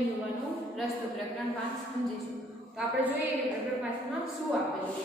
જોઈને જોવાનો રસ્તો પ્રકરણ 5 સમજીશું. તો આપણે જોઈએ કે પ્રકરણ 5 માં શું આપેલું છે.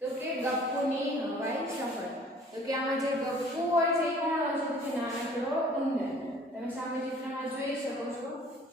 તો કે ગપ્પુની હવાઈ સફર. તો કે આમાં જે ગપ્પુ હોય છે એ કોણ હોય છે? નાનકડો ઉંદર. તમે સામે ચિત્રમાં જોઈ શકો છો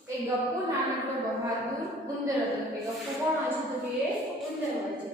કે ગપ્પુ નાનકડો બહાદુર ઉંદર હતો. કે ગપ્પુ કોણ હોય છે? તો કે એ ઉંદર હોય છે.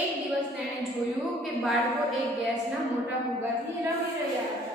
એક દિવસ તેણે જોયું કે બાળકો એક ગેસના મોટા ફુગ્ગાથી રમી રહ્યા હતા.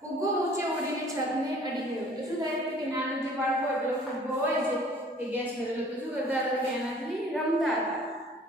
ફુગ્ગો ઊંચે ઉડીને છતને અડી ગયો. તો શું થાય કે નાના જે બાળકો હોય પેલો ફુગ્ગો હોય છે એ ગેસ ભરેલો, તો શું કરતા હતા કે એનાથી રમતા હતા.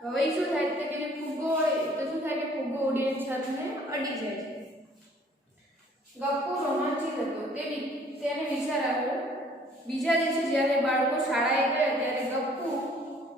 તો હવે શું થાય કે જે ફુગ્ગો હોય તો શું થાય કે ફુગ્ગો ઉડીને છતને અડી જાય છે. ગપ્પુ રોમાંચિત હતો. તેને વિચાર આવ્યો. બીજા દિવસે જ્યારે બાળકો શાળાએ ગયા ત્યારે ગપ્પુ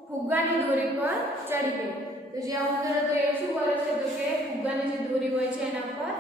ફુગ્ગાની દોરી પર ચડી ગયો. તો જ્યાં ઉંદર હતો એ શું કરે છે? તો કે ફુગ્ગાની જે દોરી હોય છે એના પર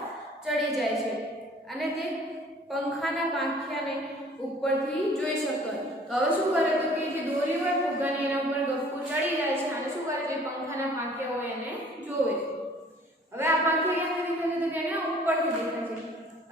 ચડી જાય છે અને તે પંખાના પાંખિયાને ઉપરથી જોઈ શકતો. તો હવે શું કરે? તો કે જે દોરી હોય ફુગ્ગાની એના ઉપર ગપ્પુ ચડી જાય છે અને શું કરે છે? પંખાના પાંખિયા હોય એને જોવે. હવે આ પાંખિયા ક્યાંથી દેખાય છે? તો તેને ઉપરથી દેખાય છે.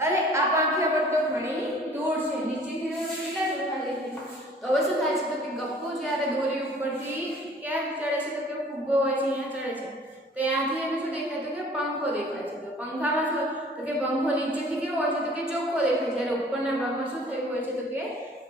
અરે આ પાંખિયા પર તો ઘણી ધૂળ છે, નીચેથી કેટલા ચોખ્ખા દેખાય. તો હવે શું થાય છે? તો કે ગપ્પુ જ્યારે દોરી ઉપરથી ક્યાં ચડે છે? તો કે ફુગ્ગો હોય છે અહીંયા ચડે છે. તો ત્યાંથી એને શું દેખાય? તો કે પંખો દેખાય છે. તો પંખામાં શું? તો કે પંખો નીચેથી કેવો હોય છે? તો કે ચોખ્ખો દેખાય. જ્યારે ઉપરના ભાગમાં શું થયું હોય છે? તો કે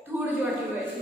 ધૂળ ચોંટી હોય છે.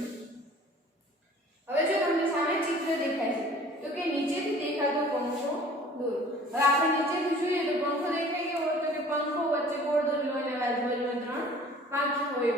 હવે જો તમને સામે ચિત્ર દેખાય છે તો કે નીચેથી દેખાતો પંખો દૂર. હવે આપણે નીચેથી જોઈએ તો પંખો દેખાય કેવો? તો કે પંખો વચ્ચે ગોળ દોરેલો અને બાજુમાં 3 પાંખી હોય.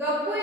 ગપ્પુએ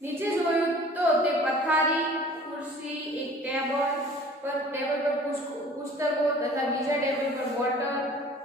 નીચે જોયું તો તે પથારી, ખુરશી, એક ટેબલ પર પુસ્તકો તથા બીજા ટેબલ પર બોટલ,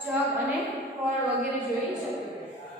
જગ અને ફળ વગેરે જોઈ શકે.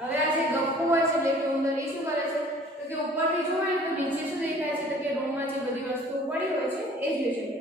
હવે આ જે ગપ્પુ હોય છે એટલે કે ઉંદર એ શું કરે છે? તો કે ઉપરથી જોવે તો નીચે શું દેખાય છે? તો કે રૂમમાં જે બધી વસ્તુઓ પડી હોય છે એ જોઈ શકે.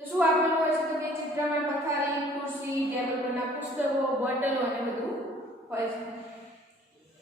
તો શું આપેલું હોય છે? તો કે ચિત્રમાં પથારી, ખુરશી, ટેબલ પરના પુસ્તકો, બોટલો અને બધું હોય છે.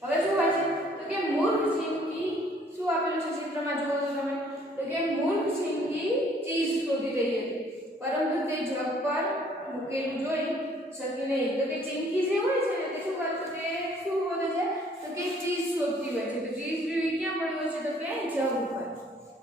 હવે શું હોય છે? તો કે મૂર્ખ ચીંકી શું આપેલું છે ચિત્રમાં જુઓ તો તમે? તો કે મૂર્ખ ચીંકી ચીઝ શોધી રહી હતી પરંતુ તે જગ પર મૂકેલું જોઈ શકી નહીં. તો કે ચીંકી જે હોય છે ને તે શું કરે છે? કે શું શોધે છે? તો કે ચીઝ શોધતી હોય છે. તો ચીઝ ક્યાં પડી હોય છે? તો કે જગ ઉપર.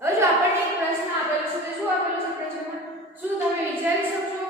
હવે જો આપણને એક પ્રશ્ન આપેલો છે તો શું આપેલું છે પ્રશ્નમાં? શું તમે વિચારી શકશો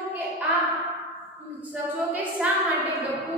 કે શા માટે ગપ્પુ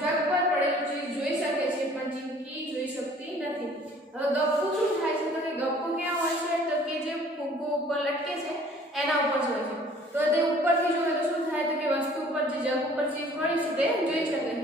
જગ પર પડેલું ચીઝ જોઈ શકે છે પણ ચીંકી જોઈ શકતી નથી? હવે ગપ્પુ શું થાય છે? તો કે ગપ્પુ ક્યાં હોય છે? તો કે જે ફુગ્ગો ઉપર લટકે છે એના ઉપર હોય છે. તો તે ઉપરથી જોવે તો શું થાય? તો કે વસ્તુ ઉપર જે જગ ઉપર ચીઝ પડી છે તે જોઈ શકે છે.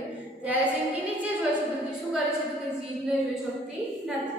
જ્યારે ચીંકી નીચે જ હોય છે તો શું કરે છે? તો કે ચીઝને જોઈ શકતી નથી.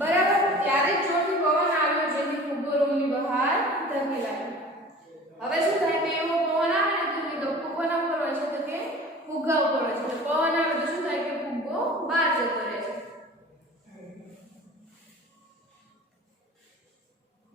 બરાબર. ત્યારે જોરથી પવન આવ્યો જેથી ફુગ્ગો રૂમની બહાર ધકેલાયો. હવે શું થાય કે એવો પવન આવે ને તો ગપ્પુ કોના ઉપર હોય છે? તો કે ફુગ્ગા ઉપર હોય છે. તો પવન આવે તો શું થાય કે ફુગ્ગો બહાર જતો રહે છે.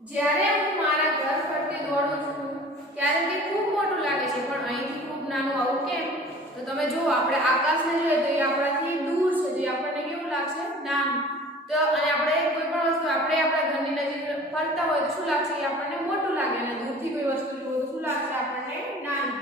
જ્યારે હું મારા ઘર ફરતે દોડું છું ત્યારે તે ખૂબ મોટું લાગે છે પણ અહીંથી ખૂબ નાનું. આવું કેમ? તો તમે જુઓ આપણે આકાશને જોઈએ તો એ આપણાથી દૂર છે, જે આપણને કેવું લાગશે? નાનું. તો અને આપણે કોઈ પણ વસ્તુ આપણે આપણા ઘરની નજીક ફરતા હોય તો શું લાગશે? એ આપણને મોટું લાગે અને દૂરથી કોઈ વસ્તુ જોઈએ તો શું લાગશે? આપણને નાનું.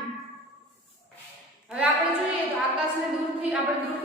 હવે આપણે જોઈએ તો આકાશને દૂરથી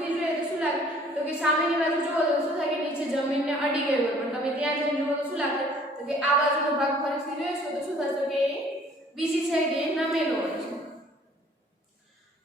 જોઈએ તો શું લાગે? તો કે સામેની બાજુ જુઓ તો શું થાય કે નીચે જમીનને અડી ગયું હોય પણ તમે ત્યાં જઈને જુઓ તો શું લાગે? તો કે આ બાજુનો ભાગ ફરીથી જોઈશો તો શું થશે? કે બીજી સાઈડે નમેલો હોય છે.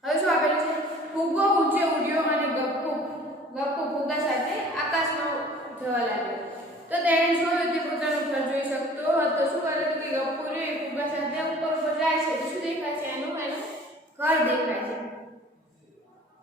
હવે શું આપેલું છે? ફુગ્ગો ઊંચે ઉડ્યો અને ગપ્પુ ફુગ્ગા સાથે આકાશમાં જવા લાગ્યો. તો તેણે જોયું કે પોતાનું ઘર જોઈ શકતો હતો. શું કરે? તો કે ગપ્પુ રે ફુગ્ગા સાથે ઉપર જાય છે તો શું દેખાય છે? એનું ઘર દેખાય છે.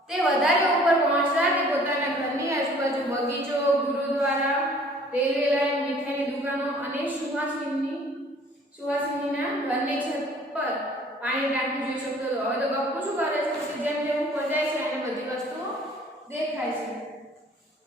તે વધારે ઉપર પહોંચ્યા કે પોતાના ઘરની આજુબાજુ બગીચો, ગુરુદ્વારા, રેલવે લાઈન, મીઠાઈની દુકાનો અને સુહાસિનીના ઘરની છત પર પાણી ટાંકી જોઈ શકતો હતો. હવે તો ગપ્પુ શું કરે છે? જેમ જેમ ઉપર જાય છે એને બધી વસ્તુઓ દેખાય છે.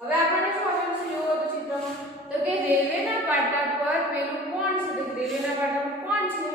હવે આપણને શું આપેલું છે જોવો તો ચિત્રમાં? તો કે રેલવેના પાટા પર પેલું કોણ છે? તો રેલવેના પાટા પર કોણ છે?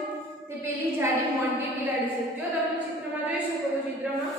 તે પેલી જાડી મોટી બિલાડી છે. જો તમે ચિત્રમાં જોઈ શકો તો ચિત્રમાં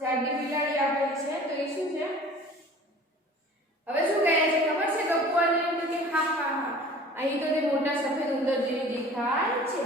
જાડી બિલાડી આપેલી છે તો એ શું છે? હવે શું કહે છે ખબર છે ગપ્પુને? તો કે હા અહીં તો તે મોટા સફેદ ઉંદર જેવી દેખાય છે.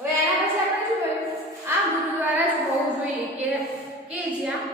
હવે એના પછી આપણે શું કહ્યું? આ ગુરુદ્વારા જ હોવું જોઈએ કે જ્યાં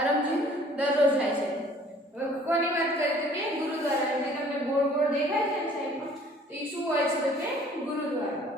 અરમજી દરરોજ જાય છે. હવે કોની વાત કરીએ તો કે ગુરુદ્વારા, જે તમને ગોળ ગોળ દેખાય છે ને સાઈડમાં, તો એ શું હોય છે તો કે ગુરુદ્વારા.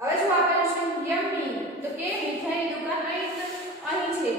હવે શું આપેલું છે યમ્મી, તો કે મીઠાઈની દુકાન અહીં છે.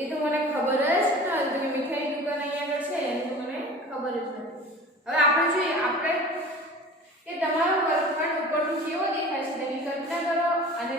એ તો મને ખબર જ નથી કે મીઠાઈની દુકાન અહીં આગળ છે, એ તો મને ખબર જ નથી. હવે આપણે જોઈએ આપણે કે તમારો વર્ગખંડ ઉપરથી કેવો દેખાય છે તેની કલ્પના કરો અને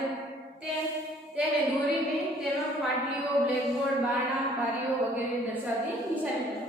તેને દોરીને તેમાં પાટલીઓ, બ્લેકબોર્ડ, બારણા, બારીઓ વગેરે દર્શાવતી નિશાની કરો.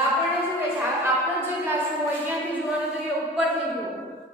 આપણને શું કહે છે આપણો જે ક્લાસરૂમ હોય ત્યાંથી જોવાનું તો કે ઉપરથી જુઓ,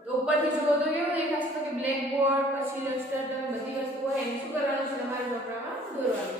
તો ઉપરથી જુઓ તો કેવું દેખાશે તો કે બ્લેકબોર્ડ, પછી રજિસ્ટર, બધી વસ્તુઓ હોય એને શું કરવાનું છે તમારે ચોપડામાં દોરવાનું છે.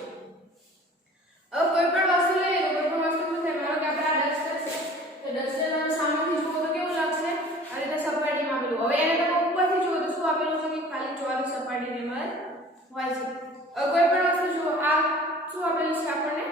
હવે કોઈ પણ વસ્તુ લઈએ તો કોઈ પણ વસ્તુ શું થાય, માનો કે આપણે આ ડસ્ટર છે તો ડસ્ટર સામેથી જુઓ તો કેવું લાગશે આ રીતે સપાટીમાં આપેલું. હવે એને તમે ઉપરથી જુઓ તો શું આપેલું છે કે ખાલી ચોરસ સપાટી તેમાં હોય છે. હવે કોઈ પણ વસ્તુ જુઓ આ શું આપેલું છે આપણને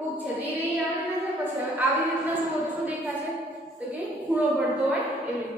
ઉપ છે, તો એ રહી આવી રીતે છે. પછી આવી રીતના શું દેખાશે તો કે ખૂણો પડતો હોય એવી રીતે.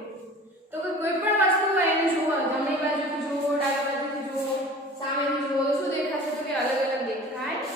તો કે કોઈ પણ વસ્તુ હોય એને જુઓ, જમણી બાજુથી જુઓ, ડાબી બાજુથી જુઓ, સામેથી જુઓ તો શું દેખાશે તો કે અલગ અલગ દેખાય છે.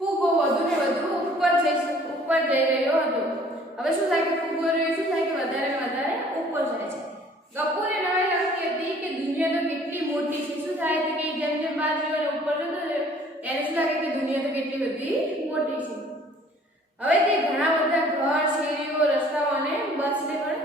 ફુગ્ગો વધુ ને વધુ ઉપર જઈ રહ્યો હતો. હવે શું થાય કે ફુગ્ગો રહ્યો શું થાય કે વધારે ને વધારે ઉપર જાય છે. ગપ્પુને નવાઈ લાગતી હતી કે દુનિયા તો કેટલી મોટી છે. શું થાય કે જેમ જેમ બાજુ ઉપર જતો જાય એને શું લાગે કે દુનિયા તો કેટલી બધી મોટી છે. હવે તે ઘણા બધા ઘર, શેરીઓ, રસ્તાઓ અને બસને પણ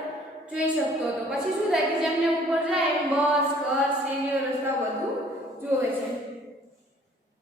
જોઈ શકતો હતો. પછી શું થાય કે જેમ જેમ ઉપર જાય એમ બસ, ઘર, શેરીઓ, રસ્તાઓ બધું જોવે છે.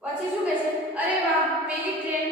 પછી શું કહે છે અરે વાહ પેલી ટ્રેન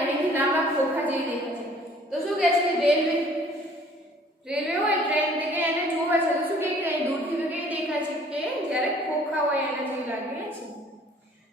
અહીંથી લાંબા ખોખા જેવી દેખાય છે. તો શું કહે છે રેલવે હોય ટ્રેન કે એને જોવે છે તો શું કહે કે અહીં દૂરથી તો કેવી દેખાય છે કે જ્યારે ખોખા હોય એના જેવી લાગે છે.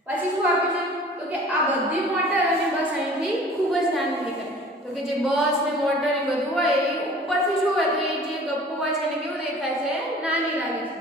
પછી શું આપે છે તો કે આ બધી મોટર અને બસ અહીંથી ખૂબ જ નાની દેખાય. તો કે જે બસ ને મોટર એ બધું હોય એ ઉપરથી જોવે તો એ જે ગપ્પુ હોય છે એને કેવું દેખાય છે નાની લાગે છે.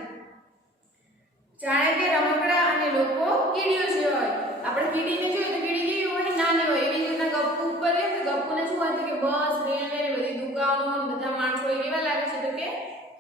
જાણે કે રમકડા અને લોકો કીડીઓ જેવા હોય. આપણે કીડીને જોઈએ તો કીડી કેવી હોય નાની હોય, એવી રીતના ગપ્પુ ઉપર રહે તો ગપ્પુને શું હોય કે બસ, રેલવે ને બધી દુકાનો બધા માણસો કેવા લાગે છે તો કે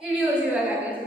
કીડીઓ જેવા લાગે છે.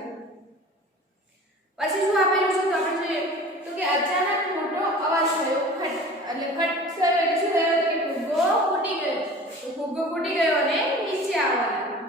પછી શું આપેલું છે તો આપણે જોઈએ તો કે અચાનક મોટો અવાજ થયો, ખટ એટલે ખટ થયો એટલે શું થયું કે ફુગ્ગો ફૂટી ગયો. તો ફુગ્ગો ફૂટી ગયો અને નીચે આવવા લાગ્યો.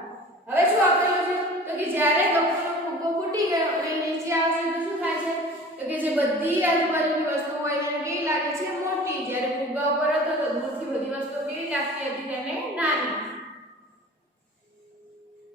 હવે શું આપેલું છે તો કે જ્યારે ગપ્પુનો ફુગ્ગો ફૂટી ગયો અને નીચે આવે છે તો શું થાય છે તો કે જે બધી આજુબાજુની વસ્તુઓ હોય એને કેવી લાગે છે મોટી. જ્યારે ફુગ્ગા ઉપર હતો તો દૂરથી બધી વસ્તુઓ કેવી લાગતી હતી તેને નાની.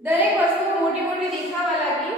દરેક વસ્તુ મોટી મોટી દેખાવા લાગી.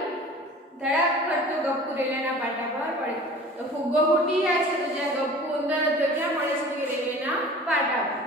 ધડાક કરતો ગપ્પુ રેલવેના પાટા પર પડ્યો. તો ફુગ્ગો ફૂટી જાય છે તો જ્યાં ગપ્પુ અંદર હતો ક્યાં પડે છે કે રેલવેના પાટા પર.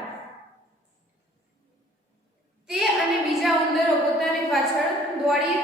તે અને બીજા ઉંદરો પોતાની પાછળ દોડી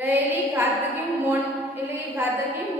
રહેલી ઘાતકી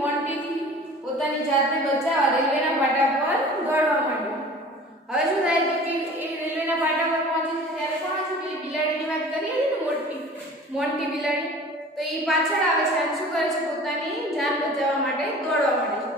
મોન્ટીથી પોતાની જાતને બચાવવા રેલવેના પાટા પર દોડવા માંડ્યો. હવે શું થાય તો કે એ રેલવેના પાટા પર પહોંચે છે ત્યારે કોણ છે પેલી બિલાડીની વાત કરી હતી ને મોન્ટી બિલાડી, તો એ પાછળ આવે છે અને શું કરે છે પોતાની જાન બચાવવા માટે દોડવા માંડે છે.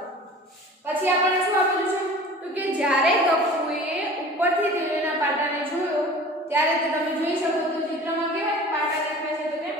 પછી આપણને શું આપેલું છે તો કે જ્યારે ગપ્પુએ ઉપરથી રેલવેના પાટાને જોયો ત્યારે તે તમે જોઈ શકો તો ચિત્રમાં કેવા પાટા દેખાય છે તો કે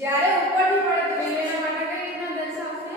જ્યારે ઉપરથી પડે તો રેલવેના પાટા કઈ રીતના દર્શાવશે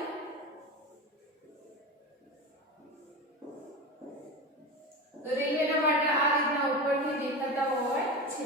તો રેલવેના પાટા આ રીતના ઉપરથી દેખાતા હોય છે.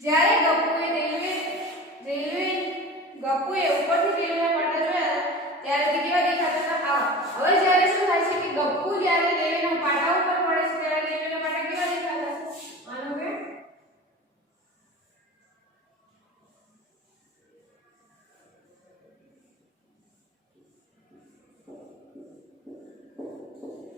જ્યારે ગપ્પુએ ઉપરથી રેલવેના પાટા જોયા ત્યારે તે કેવા દેખાતા હતા આવા. હવે જ્યારે શું થાય છે કે ગપ્પુ જ્યારે રેલવેના પાટા ઉપર પડે છે ત્યારે રેલવેના પાટા કેવા દેખાતા છે માનો કે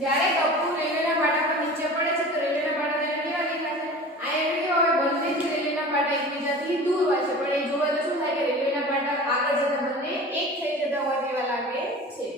જ્યારે ગપ્પુ રેલવેના પાટા પર નીચે પડે છે તો રેલવેના પાટા તેને કેવા દેખાય છે આ એટલે કેવા હોય બંને જ રેલવેના પાટા એકબીજાથી દૂર હોય છે પણ એ જોવે તો શું થાય કે રેલવેના પાટા આગળ જતા બંને એક થઈ જતા હોય તેવા લાગે છે.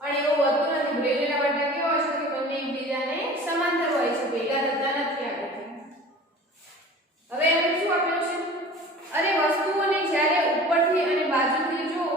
પણ એવું હોતું નથી. રેલવેના પાટા કેવા હોય છે કે બંને એકબીજાને સમાંતર હોય છે, ભેગા થતા નથી આગળ. હવે એમાં શું આપેલું છે અરે વસ્તુઓને જ્યારે ઉપરથી અને બાજુથી જુઓ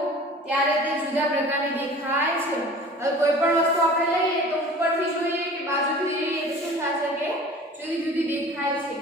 ત્યારે તે જુદા પ્રકારની દેખાય છે. હવે કોઈ પણ વસ્તુ આપણે લઈએ તો ઉપરથી જોઈએ કે બાજુથી જોઈએ તો શું થશે કે જુદી જુદી દેખાય છે.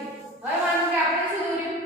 હવે માનો કે આપણે શું દોર્યું,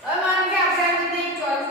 હવે માનો કે આપણે આ રીતે એક ચોરસ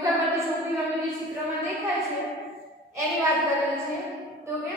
ડુક્કર પરથી છોકરી રમેલી જે ચિત્રમાં દેખાય છે એની વાત કરેલી છે તો કે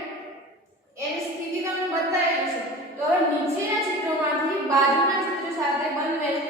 એની સ્થિતિ તમને બતાવેલી છે તો હવે નીચેના ચિત્રોમાંથી બાજુના ચિત્ર સાથે બનવેલું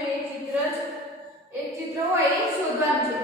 એક ચિત્ર હોય એ શોધવાનું છે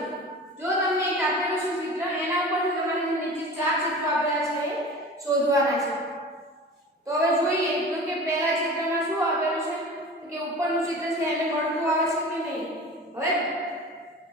જો તમને એક આપેલું છે ચિત્ર એના ઉપરથી તમારે નીચે ચાર ચિત્રો આપેલા છે એ શોધવાના છે તો હવે જોઈએ તો કે પહેલા ચિત્રમાં શું આપેલું છે તો કે ઉપરનું ચિત્ર છે એને મળતું આવે છે કે નહીં હવે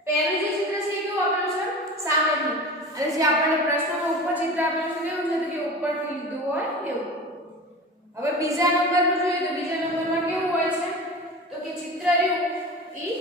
પહેલું જે ચિત્ર છે એ કેવું આપેલું છે સામેથી અને જે આપણને પ્રશ્નમાં ઉપર ચિત્ર આપેલું છે કેવું છે તો કે ઉપરથી લીધું હોય એવું હવે બીજા નંબરનું જોઈએ તો બીજા નંબરમાં કેવું હોય છે તો કે ચિત્ર રહ્યું ઈ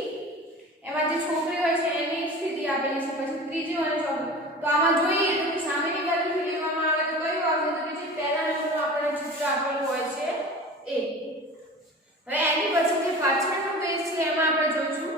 એમાં જે છોકરી હોય છે એની એક સ્થિતિ આપેલી છે પછી ત્રીજી અને ચોથી તો આમાં જોઈએ તો કે સામેની બાજુથી લેવામાં આવે તો કયું આવશે તો કે જે પહેલા નંબરનું આપણે ચિત્ર આપેલું હોય છે એ હવે એની પછી જે પાછળનું પેજ છે એમાં આપણે જોઈશું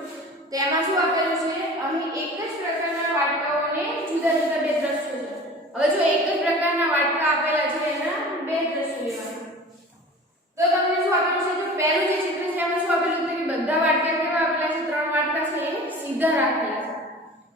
તો એમાં શું આપેલું છે અહીં એક જ પ્રકારના વાટકાઓને જુદા જુદા બે દ્રશ્યો છે હવે જો એક જ પ્રકારના વાટકા આપેલા છે એના બે દ્રશ્યો લેવાના તો તમને શું આપેલું છે તો પહેલું જે ચિત્ર છે એમાં શું આપેલું છે કે બધા વાટકા કેવા આપેલા છે ત્રણ વાટકા છે એ સીધા રાખેલા છે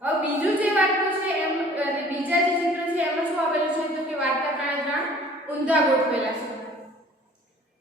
હવે બીજું જે વાટકું છે એમ અને બીજા જે ચિત્ર છે એમાં શું આપેલું છે તો કે વાટકા ત્રણે ત્રણ ઊંધા ગોઠવેલા છે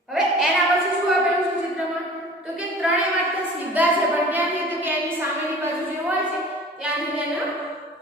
હવે એના પછી શું આપેલું છે ચિત્રમાં તો કે ત્રણેય વાટકા સીધા છે પણ ક્યાંથી તો કે એની સામેની બાજુ જે હોય છે ત્યાંથી તેનું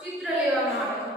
ચિત્ર લેવામાં આવે છે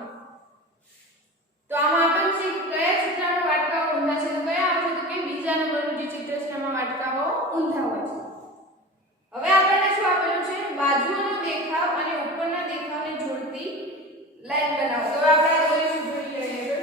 તો આમાં આપેલું છે કે કયા ચિત્રમાં વાટકાઓ ઊંધા છે તો કયા આવશે તો કે બીજા નંબરનું જે ચિત્ર છે એમાં વાટકાઓ ઊંધા હોય છે હવે આપણને શું આપેલું છે બાજુનો દેખાવ અને ઉપરના દેખાવને જોડતી લાઈન બનાવો તો આપણે આ દોરીશું જોઈ લઈએ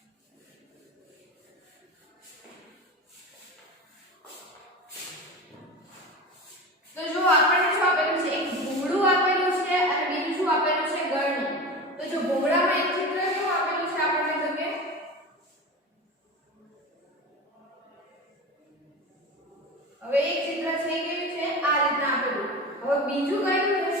બીજું કયું છે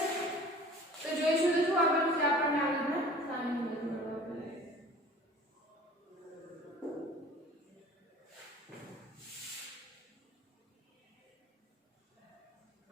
તો જોઈશું તો શું આપેલું છે આપણને આ રીતના સામેની બાજુ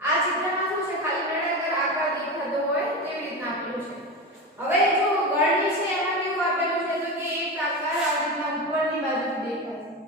આ ચિત્રમાં શું છે ખાલી નળાકાર આકાર દેખાતો હોય તેવી રીતના આપેલું છે હવે જો ગળણી છે એમાં કેવું આપેલું છે તો કે એક આકાર આ રીતના ઉપરની બાજુથી દેખાય છે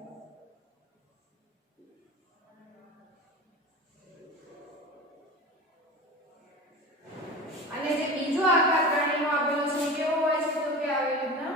અને જે બીજો આકાર ગળણીનો આપેલો છે કેવો હોય છે તો કે આવી રીતના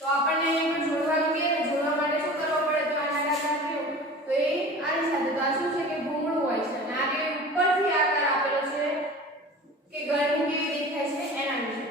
તો આપણને અહીં પર જોડવાનું કે જોડવા માટે શું કરવું પડે તો આના આકાર કેવો તો એ આની સાથે તો આ શું છે કે ભૂંગળું હોય છે અને આ જે ઉપરથી આકાર આપેલો છે કે ગળણી કેવી દેખાય છે એના વિશે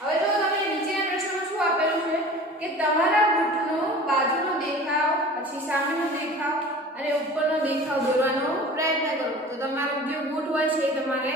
હવે જો તમને નીચેના પ્રશ્નમાં શું આપેલું છે કે તમારા બૂટનો બાજુનો દેખાવ પછી સામેનો દેખાવ અને ઉપરનો દેખાવ દોરવાનો પ્રયત્ન કરો તો તમારો જે બૂટ હોય છે એ તમારે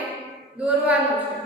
દોરવાનો છે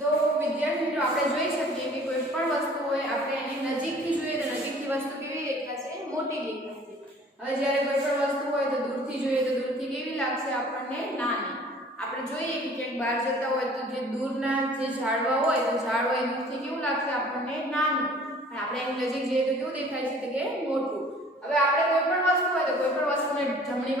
તો વિદ્યાર્થી મિત્રો આપણે જોઈ શકીએ કે કોઈ પણ વસ્તુ હોય આપણે એની નજીકથી જોઈએ તો નજીકથી વસ્તુ કેવી દેખાશે મોટી દેખાશે હવે જ્યારે કોઈ પણ વસ્તુ હોય તો દૂરથી જોઈએ તો દૂરથી કેવી લાગશે આપણને નાની આપણે જોઈએ કે ક્યાંક બહાર જતા હોય તો જે દૂરના જે ઝાડવા હોય તો ઝાડવા એ દૂરથી કેવું લાગશે આપણને નાનું અને આપણે એની નજીક જઈએ તો કેવું દેખાય છે કે મોટું હવે આપણે કોઈ પણ વસ્તુ હોય તો કોઈ પણ વસ્તુને જમણી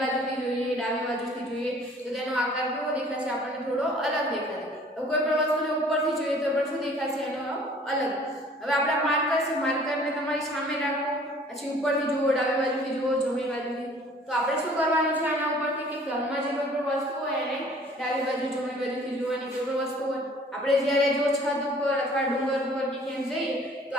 બાજુથી જોઈએ ડાબી બાજુથી જોઈએ તો તેનો આકાર કેવો દેખાશે આપણને થોડો અલગ દેખાશે કોઈ પણ વસ્તુને ઉપરથી જોઈએ તો પણ શું દેખાશે એનો અલગ હવે આપણે માર્કર છે માર્કરને તમારી સામે રાખો પછી ઉપરથી જુઓ ડાબી બાજુથી જુઓ જમણી બાજુથી તો આપણે શું કરવાનું છે આના ઉપરથી કે ઘરમાં જે કોઈ પણ વસ્તુ હોય એને ડાબી બાજુ જમણી બાજુથી જોવાની કોઈ પણ વસ્તુ હોય આપણે જ્યારે જો છત ઉપર અથવા ડુંગર ઉપર કે ક્યાંક જઈએ તો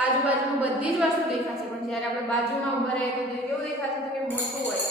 આજુબાજુમાં બધી જ વસ્તુ દેખાશે પણ જ્યારે આપણે બાજુમાં ઊભા રહીએ તો કેવું દેખાશે તો કે મોટું હોય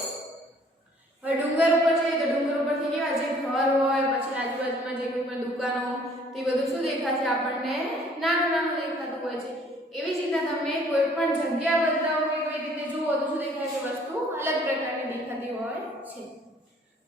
હવે ડુંગર ઉપર જઈએ તો ડુંગર ઉપરથી કેવા ઘર હોય પછી આજુબાજુમાં જે કોઈ પણ દુકાનો તે બધું શું દેખાશે આપણને નાનું નાનું દેખાતું હોય છે એવી જ રીતે તમે કોઈ પણ જગ્યા બદલાવો કે કોઈ રીતે જુઓ તો શું દેખાય કે વસ્તુ અલગ પ્રકારની દેખાતી હોય છે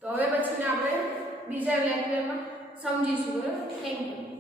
તો હવે પછીના આપણે બીજા લેક્ચરમાં સમજીશું થેન્ક યુ